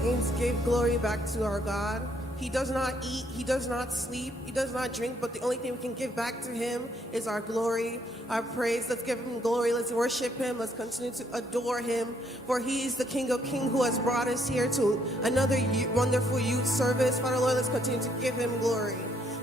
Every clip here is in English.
begins to give glory back to our God. He does not eat, he does not sleep, he does not drink, but the only thing we can give back to him is our glory, our praise. Let's give him glory, let's worship him, let's continue to adore him, for he is the King of Kings who has brought us here to another wonderful youth service. Father Lord, let's continue to give him glory,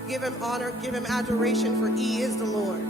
give him honor, give him adoration, for he is the Lord.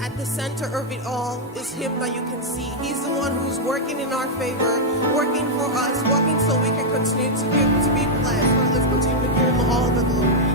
At the center of it all is him that you can see. He's the one who's working in our favor, working for us, working so we can continue to be blessed. Lord, let's continue to give him all the glory.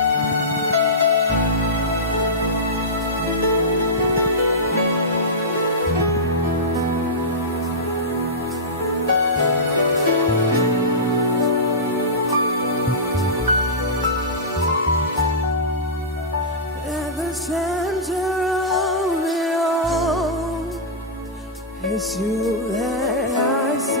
It's you that I see.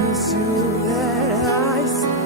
It's you that I see.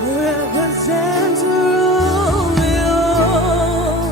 We're at the center of it all.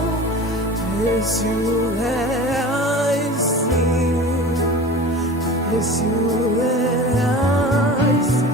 It's you that I see. It's you that I see.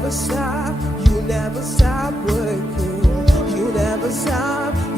never stop, you never stop working.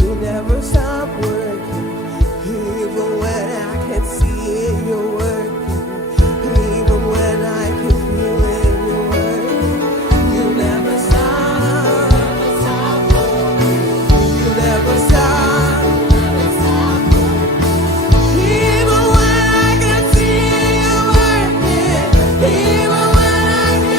You never stop working. Even when I can see it, you're